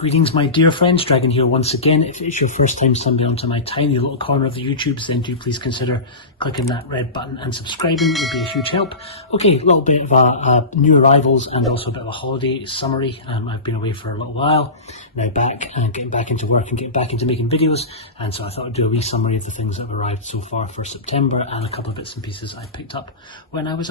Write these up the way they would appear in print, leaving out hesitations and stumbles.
Greetings my dear friends, Dragon here once again. If it's your first time stumbling onto my tiny little corner of the YouTubes, then do please consider clicking that red button and subscribing. It would be a huge help. Okay, a little bit of a new arrivals and also a bit of a holiday summary. I've been away for a little while, now back and getting back into work and getting back into making videos, and so I thought I'd do a wee summary of the things that have arrived so far for September and a couple of bits and pieces I picked up when I was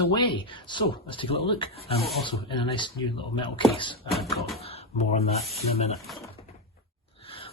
away. So let's take a little look, and also in a nice new little metal case. I've got more on that in a minute.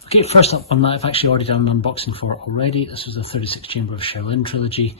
Okay, first up one that I've actually already done an unboxing for already. This was the 36 Chamber of Xiaolin trilogy.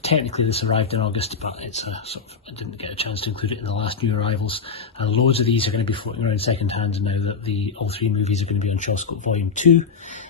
Technically this arrived in August, but it's a I didn't get a chance to include it in the last new arrivals. Loads of these are going to be floating around second hand now that all three movies are going to be on Xiaolscope Volume 2.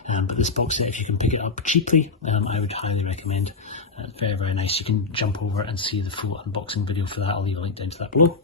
But this box set, if you can pick it up cheaply, I would highly recommend. Very, very nice. You can jump over and see the full unboxing video for that. I'll leave a link down to that below.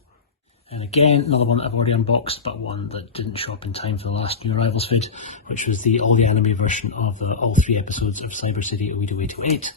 And again, another one that I've already unboxed, but one that didn't show up in time for the last new arrivals vid, which was all the anime version of all three episodes of Cyber City Oedo 808.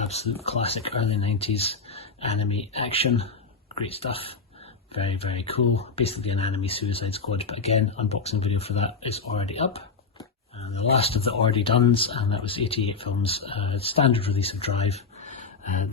Absolute classic early 90s anime action. Great stuff. Very, very cool. Basically an anime Suicide Squad, but again, unboxing video for that is already up. And the last of the already dones, and that was 88 Films' standard release of Drive.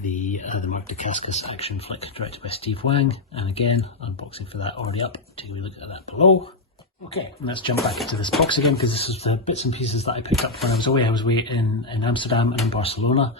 The Mark Dacascos action flick directed by Steve Wang, and again, unboxing for that already up. Take a wee look at that below. Okay, let's jump back into this box again, because this is the bits and pieces that I picked up when I was away. I was away in Amsterdam and in Barcelona,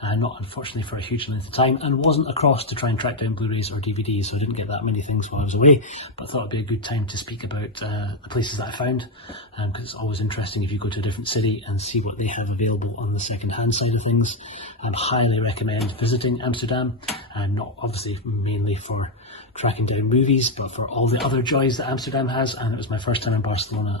not unfortunately for a huge length of time, and wasn't across to try and track down Blu-rays or DVDs, so I didn't get that many things while I was away, but I thought it'd be a good time to speak about the places that I found, because it's always interesting if you go to a different city and see what they have available on the second-hand side of things. I highly recommend visiting Amsterdam, not obviously mainly for tracking down movies, but for all the other joys that Amsterdam has. And it was my first time in Barcelona,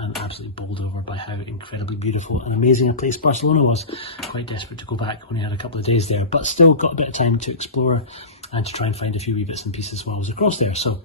and absolutely bowled over by how incredibly beautiful and amazing a place Barcelona was. Quite desperate to go back when I had a couple of days there, but still got a bit of time to explore and to try and find a few wee bits and pieces while I was across there. So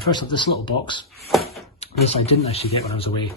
first up, this little box. This I didn't actually get when I was away.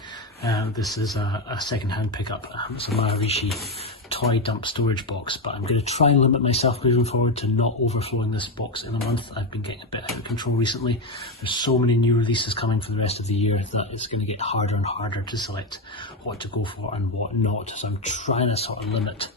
This is a second-hand pickup. It's a Maharishi toy dump storage box, but I'm going to try and limit myself moving forward to not overflowing this box in a month. I've been getting a bit out of control recently. There's so many new releases coming for the rest of the year that it's going to get harder and harder to select what to go for and what not. So I'm trying to sort of limit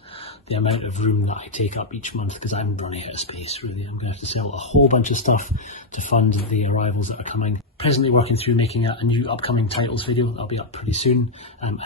the amount of room that I take up each month, because I'm running out of space really. I'm going to have to sell a whole bunch of stuff to fund the arrivals that are coming. Presently working through making a new upcoming titles video. That'll be up pretty soon, and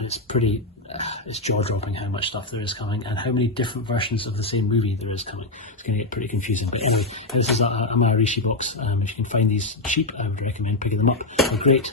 it's jaw-dropping how much stuff there is coming and how many different versions of the same movie there is coming. It's going to get pretty confusing, but anyway, this is a Maharishi box. If you can find these cheap, I would recommend picking them up. They're great.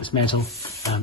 It's metal,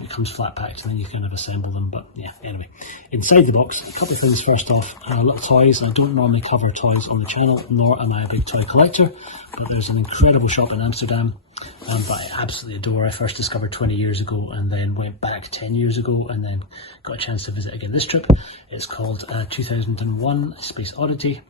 it comes flat packed, and then you kind of assemble them. But yeah, anyway, inside the box, a couple of things. First off, little toys. I don't normally cover toys on the channel, nor am I a big toy collector, but there's an incredible shop in Amsterdam that I absolutely adore. I first discovered 20 years ago and then went back 10 years ago and then got a chance to visit again this trip. It's called 2001 Space Oddity.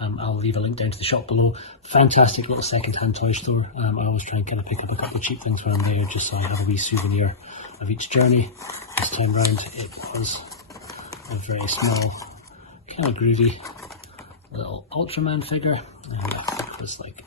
I'll leave a link down to the shop below. Fantastic little second-hand toy store. I always try and kind of pick up a couple of cheap things when I'm there, just so I have a wee souvenir of each journey. This time round it was a very small, kind of groovy little Ultraman figure, and I think it was like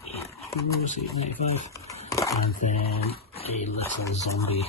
€8, $8.95, and then a little zombie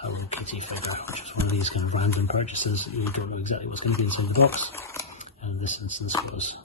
Hello Kitty figure, which is one of these kind of random purchases. You don't know exactly what's going to be inside the box, and in this instance was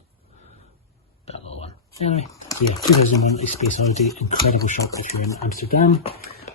that little one. Anyway, so yeah, 2001 A Space Oddity, incredible shop if you're in Amsterdam.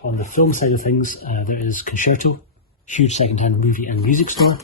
On the film side of things, there is Concerto, huge second-hand movie and music store.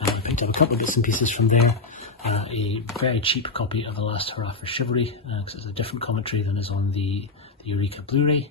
I picked up a couple of bits and pieces from there. A very cheap copy of The Last Hurrah for Chivalry, because it's a different commentary than is on the Eureka Blu-ray,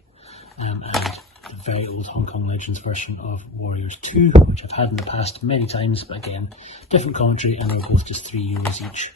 and the very old Hong Kong Legends version of Warriors 2, which I've had in the past many times, but again, different commentary, and they're both just €3 each.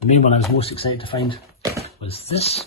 The main one I was most excited to find was this,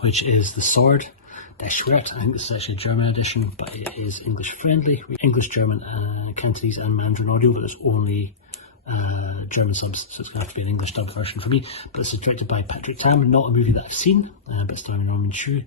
which is the Sword, Der Schwert. I think this is actually a German edition, but it is English friendly. English, German, Cantonese and Mandarin audio, but there's only German subs, so it's going to have to be an English dub version for me. But this is directed by Patrick Tam, not a movie that I've seen, but starring Norman Chu,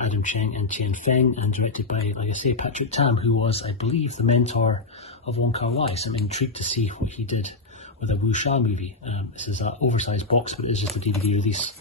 Adam Cheng and Tian Feng, and directed by, like I say, Patrick Tam, who was, I believe, the mentor of Wong Kar-wai. So I'm intrigued to see what he did with a Wu Sha movie. This is an oversized box, but it is just a DVD release.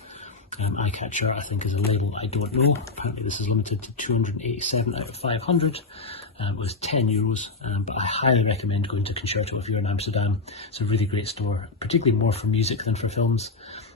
Eye Catcher, I think, is a label I don't know. Apparently this is limited to 287 out of 500. It was €10, but I highly recommend going to Concerto if you're in Amsterdam. It's a really great store, particularly more for music than for films.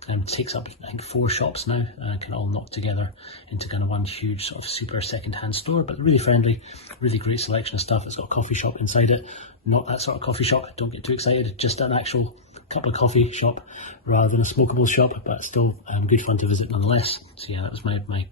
It takes up, I think, 4 shops now, kind of all knocked together into kind of one huge sort of super second-hand store, but really friendly, really great selection of stuff. It's got a coffee shop inside it, not that sort of coffee shop, don't get too excited, just an actual cup of coffee shop rather than a smokable shop, but still good fun to visit nonetheless. So yeah, that was my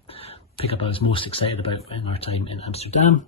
pickup I was most excited about in our time in Amsterdam.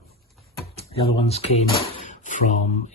The other ones came from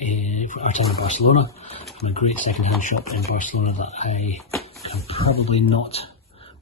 our time in Barcelona, from a great second-hand shop in Barcelona that I can probably not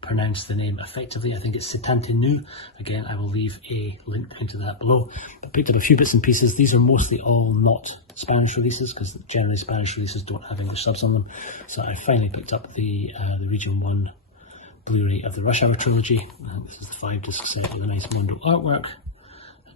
pronounce the name effectively. I think it's Setante. Again, I will leave a link into that below. I picked up a few bits and pieces. These are mostly all not Spanish releases, because generally Spanish releases don't have English subs on them. So I finally picked up the Region 1 Blu-ray of the Rush Hour trilogy. This is the 5-disc set with a nice Mondo artwork.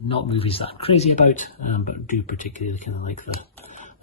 Not movies that I'm crazy about, but do particularly kind of like the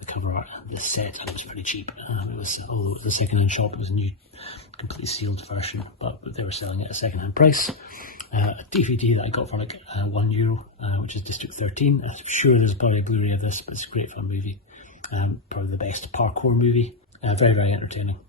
cover art and the set, and it was pretty cheap. Although it was a second-hand shop, it was a new, completely sealed version, but they were selling it at a second-hand price. A DVD that I got for like €1, which is District 13. I'm sure there's probably a Blu-ray of this, but it's a great fun movie. Probably the best parkour movie. Very, very entertaining.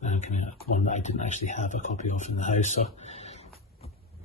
One that I didn't actually have a copy of in the house, so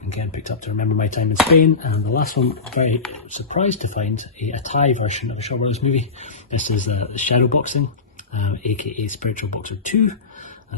again, picked up to remember my time in Spain. And the last one, very surprised to find a Thai version of a Shaw Brothers movie. This is Shadow Boxing, aka Spiritual Boxer 2,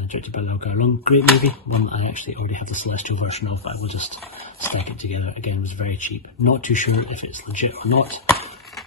directed by Lau Lung. Great movie, one I actually already have the Celestial version of, but I will just stack it together. Again, it was very cheap. Not too sure if it's legit or not.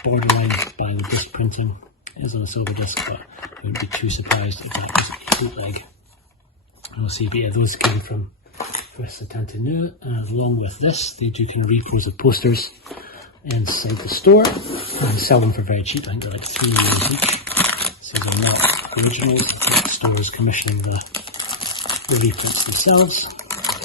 Borderline by the disc printing. It is on a silver disc, but I wouldn't be too surprised if that was a bootleg. We'll see, but yeah, those came from Setante, along with this. They do kind of repros of posters inside the store and sell them for very cheap. I think they're like €3 each. So they're not originals. I think the store is commissioning the reprints themselves. So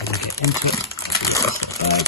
we'll get into it. This is the bag.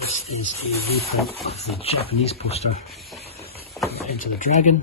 This is a reprint of the Japanese poster Into the Dragon.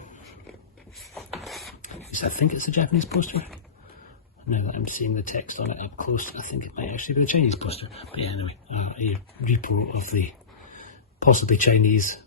At least I think it's a Japanese poster. Now that I'm seeing the text on it up close, I think it might actually be a Chinese poster. But yeah, anyway, a repro of the possibly Chinese,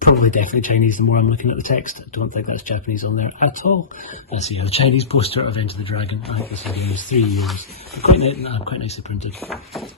probably definitely Chinese the more I'm looking at the text. I don't think that's Japanese on there at all. Yes, yeah, the Chinese poster of Enter the Dragon. I think this again is €3. Quite nicely printed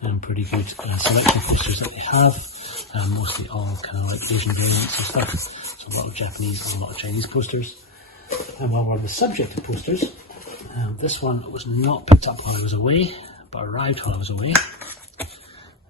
and pretty good selection of posters that they have. Mostly all kind of like Asian variants and stuff. So a lot of Japanese and a lot of Chinese posters. And while we're on the subject of posters, this one was not picked up while I was away, but arrived while I was away.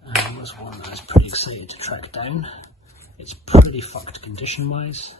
And was one I was pretty excited to track down. It's pretty fucked condition-wise.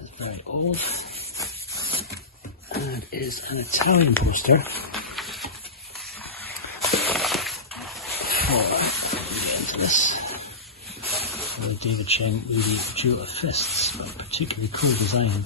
It's very old. And is an Italian poster for, let me get into this, the David Cheng movie Duel of Fists, but a particularly cool design.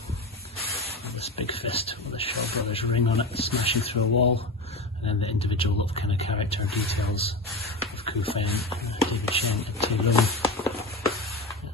This big fist with a Shaw Brothers ring on it, smashing through a wall, and then the individual little kind of character details of Ku Feng, David Cheng, and Tai Lung.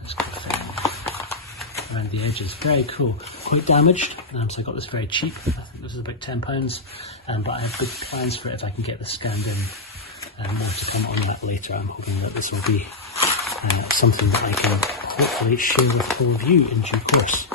This kind of thing around the edges. Very cool. Quite damaged, so I got this very cheap. I think this is about £10, but I have big plans for it if I can get this scanned in. More to come on that later. I'm hoping that this will be something that I can hopefully share with all of you in due course.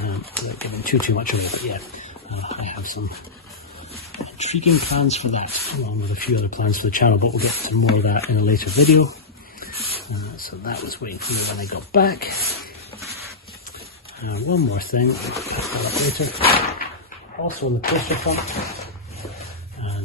Without giving too much away, but yeah, I have some intriguing plans for that, along with a few other plans for the channel, but we'll get to more of that in a later video. So that was waiting for me when I got back. One more thing, I'll pick that up later. Also on the poster front,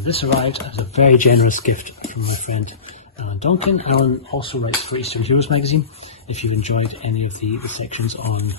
this arrived as a very generous gift from my friend Alan Donkin. Alan also writes for Eastern Heroes magazine. If you've enjoyed any of the sections on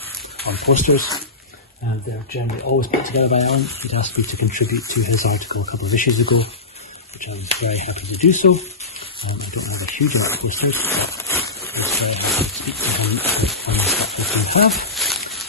posters, and they're generally always put together by Alan. He'd asked me to contribute to his article a couple of issues ago, which I was very happy to do so. I don't have a huge amount of posters, but I was very happy to speak to him on what we have.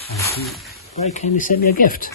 And he very kindly sent me a gift,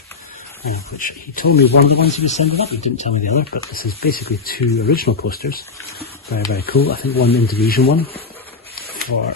which he told me one of the ones he was sending up. He didn't tell me the other, but this is basically 2 original posters. Very, very cool. I think one Indonesian one for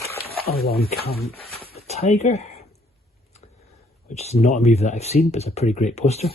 Along Come the Tiger, which is not a movie that I've seen, but it's a pretty great poster.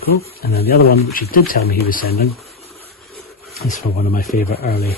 Cool. And then the other one, which he did tell me he was sending, This is for one of my favourite early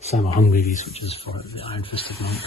Sammo Hung movies, which is for The Iron-Fisted Monk.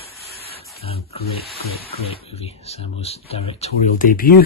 Great movie. Sammo's directorial debut.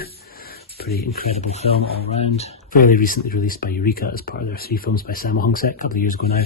Pretty incredible film all round. Fairly recently released by Eureka as part of their 3 films by Sammo Hung set, a couple of years ago now,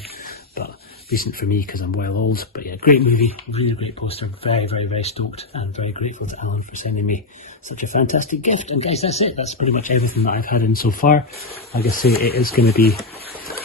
but recent for me because I'm well old. But yeah, great movie, really great poster. Very stoked and very grateful to Alan for sending me such a fantastic gift. And guys, that's it. That's pretty much everything that I've had in so far. Like I say, it is going to be,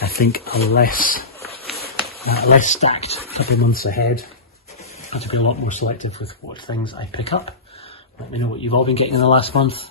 I think, a less stacked couple of months ahead. I have to be a lot more selective with what things I pick up. Let me know what you've all been getting in the last month.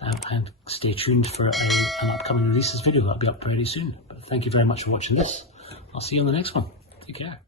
And stay tuned for an upcoming releases video. That'll be up pretty soon. But thank you very much for watching this. I'll see you on the next one. Take care.